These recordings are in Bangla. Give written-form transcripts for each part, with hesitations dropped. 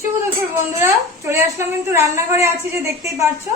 শুভ দুপুর বন্ধুরা, চলে আসলাম কিন্তু রান্নাঘরে আছি যে দেখতেই পারছো।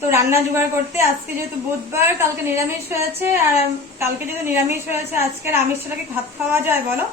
তো রান্না জোগাড় করতে আজকে যেহেতু বুধবার, কালকে নিরামিষ হয়েছে, আর কালকে যেহেতু নিরামিষ হয়েছে আজকের আমিষটাকে ভাত খাওয়া যায় বলো।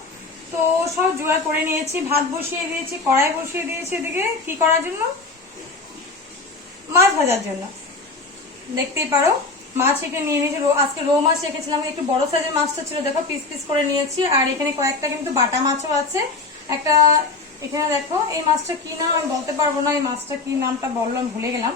তো সব জোগাড় করে নিয়েছি, ভাত বসিয়ে দিয়েছি, কড়াই বসিয়ে দিয়েছি। এদিকে কি করার জন্য? মাছ ভাজার জন্য। দেখতেই পারো মাছ এখানে নিয়ে নিয়েছি। আজকে রৌ মাছ রেখেছিলাম, একটু বড় সাইজের মাছটা ছিল, দেখো পিস পিস করে নিয়েছি। আর এখানে কয়েকটা কিন্তু বাটা মাছও আছে। একটা এখানে দেখো, এই মাছটা কি নাম আমি বলতে পারবো না, এই মাছটা কি নামটা বললাম ভুলে গেলাম,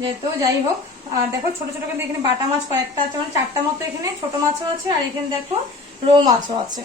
যেহেতু যাই হোক। আর দেখো ছোট ছোট কিন্তু এখানে বাটা মাছ কয়েকটা আছে, মানে 4টা মতো এখানে ছোট মাছও আছে। আর এখানে দেখো রৌ মাছও আছে।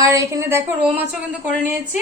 আর এখানে দেখো রৌ মাছও কিন্তু করে নিয়েছি,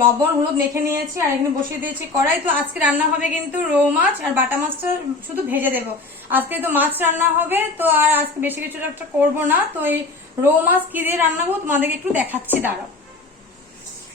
লবণ হলুদ মেখে নিয়েছি। আর এখানে বসিয়ে দিয়েছি কড়াই। তো আজকে রান্না হবে কিন্তু রৌ মাছ, আর বাটা মাছটা শুধু ভেজে দেবো। আজকে তো মাছ রান্না হবে, তো আর আজকে বেশি কিছু একটা করবো না। তো এই রৌ মাছ কি দিয়ে রান্না হবো তোমাদেরকে একটু দেখাচ্ছি, দাঁড়াও।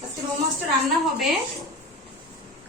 আজকে রৌ মাছটা রান্না হবে,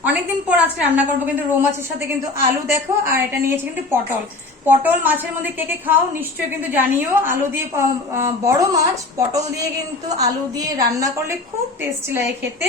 অনেকদিন পর আজকে রান্না করবো কিন্তু রৌ মাছের সাথে কিন্তু আলু দেখো। আর এটা নিয়েছি কিন্তু পটল। পটল মাছের মধ্যে কে কে খাও নিশ্চয়ই কিন্তু জানিও। আলু দিয়ে বড় মাছ পটল দিয়ে কিন্তু আলু দিয়ে রান্না করলে খুব টেস্টি লাগে খেতে।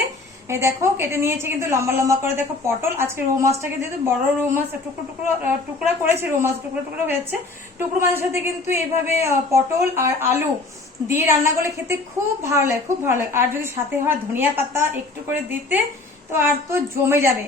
এই দেখো কেটে নিয়েছি কিন্তু লম্বা লম্বা করে দেখো পটল। আজকে রৌ মাছটাকে যেহেতু বড় রৌ মাছ টুকরো টুকরো টুকরা করেছি, রৌ মাছ টুকরো টুকরো হয়েছে। টুকরো মাছের সাথে কিন্তু এইভাবে পটল আর আলু দিয়ে রান্না করলে খেতে খুব ভালো লাগে, খুব ভালো লাগে। আর যদি সাথে হয় ধনিয়া পাতা একটু করে দিতে, তো আর তো জমে যাবে।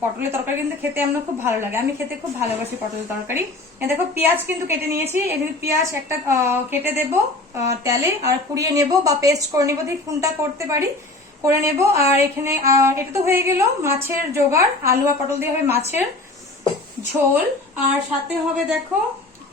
পটলের তরকারি কিন্তু খেতে আমরা খুব ভালো লাগে, আমি খেতে খুব ভালোবাসি পটলের তরকারি। দেখো পেঁয়াজ কিন্তু কেটে নিয়েছি, এখানে পেঁয়াজ একটা কেটে দেব তেলে, আর কুড়িয়ে নেব বা পেস্ট করে নেবো, দিয়ে কোনটা করতে পারি করে নেব। আর এখানে এটা তো হয়ে গেল মাছের জোগাড়। আলু আর পটল দিয়ে হবে মাছের ঝোল। আর সাথে হবে দেখো,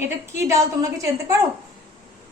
এটা কি ডাল তোমরা কি চিনতে পারো?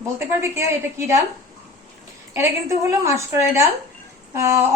বলতে পারবে কেউ এটা কি ডাল? এটা কিন্তু হলো মাসকলাই ডাল।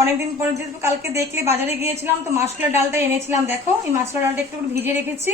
অনেকদিন পরে যেহেতু কালকে দেখলে বাজারে গিয়েছিলাম, তো মাসকলাই ডালটা এনেছিলাম। দেখো এই মাসকলাই ডালটা একটু করে ভিজিয়ে রেখেছি,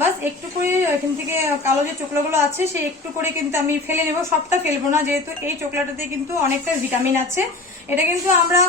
বাস একটু করে এখান থেকে কালো যে চোকলাগুলো আছে সেই একটু করে কিন্তু আমি ফেলে নেবো, সবটা ফেলবো না, যেহেতু এই চোকলাটাতে কিন্তু অনেকটা ভিটামিন আছে। এটা কিন্তু আমরা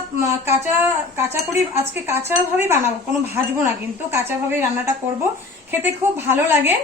কাঁচা কাঁচা করি, আজকে কাঁচা ভাবেই বানাবো, কোনো ভাজবো না, কিন্তু কাঁচা ভাবেই রান্নাটা করব, খেতে খুব ভালো লাগে।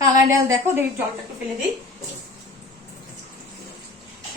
কালাই ডাল দেখো, দেখি জলটা একটু ফেলে দিই।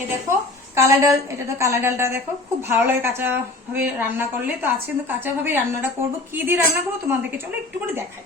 এই দেখো কালা ডাল, এটা তো কালা ডালটা দেখো খুব ভালো লাগে কাঁচা ভাবে রান্না করলে। তো আজকে কিন্তু কাঁচা ভাবে রান্নাটা করবো। কি দিয়ে রান্না করবো তোমাদেরকে চলো একটু করে দেখাই।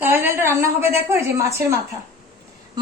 কালা ডালটা রান্না হবে দেখো, এই যে মাছের মাথা,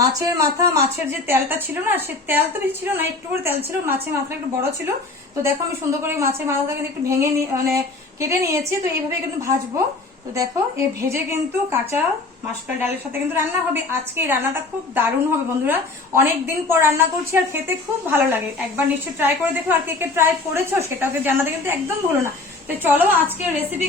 মাছের মাথা, মাছের যে তেলটা ছিল না, সে তেল তো বেশি ছিল না, একটু করে তেল ছিল, মাছের মাথাটা একটু বড় ছিল। তো দেখো আমি সুন্দর করে মাছের মাথাটা কিন্তু একটু ভেঙে মানে কেটে নিয়েছি। তো এইভাবে কিন্তু ভাজবো। তো দেখো এই ভেজে কিন্তু কাঁচা মাসকলাই ডালের সাথে কিন্তু রান্না হবে। আজকে এই রান্নাটা খুব দারুণ হবে বন্ধুরা, অনেকদিন পর রান্না করছি আর খেতে খুব ভালো লাগে। একবার নিশ্চয়ই ট্রাই করে দেখো, আর কে কে ট্রাই করেছো সেটাকে জানাতে কিন্তু একদম ভুলো না। তো চলো আজকের রেসিপি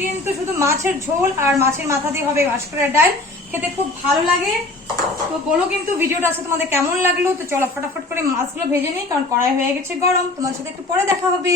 কিন্তু শুধু মাছের ঝোল আর মাছের মাথা দিয়ে হবে মাসকলাই ডাল, খেতে খুব ভালো লাগে। তো বলো কিন্তু ভিডিওটা আছে তোমাদের কেমন লাগলো। তো চলো ফটাফট করে মাছগুলো ভেজে নিই, কারণ কড়াই হয়ে গেছে গরম। তোমার সাথে একটু পরে দেখা হবে।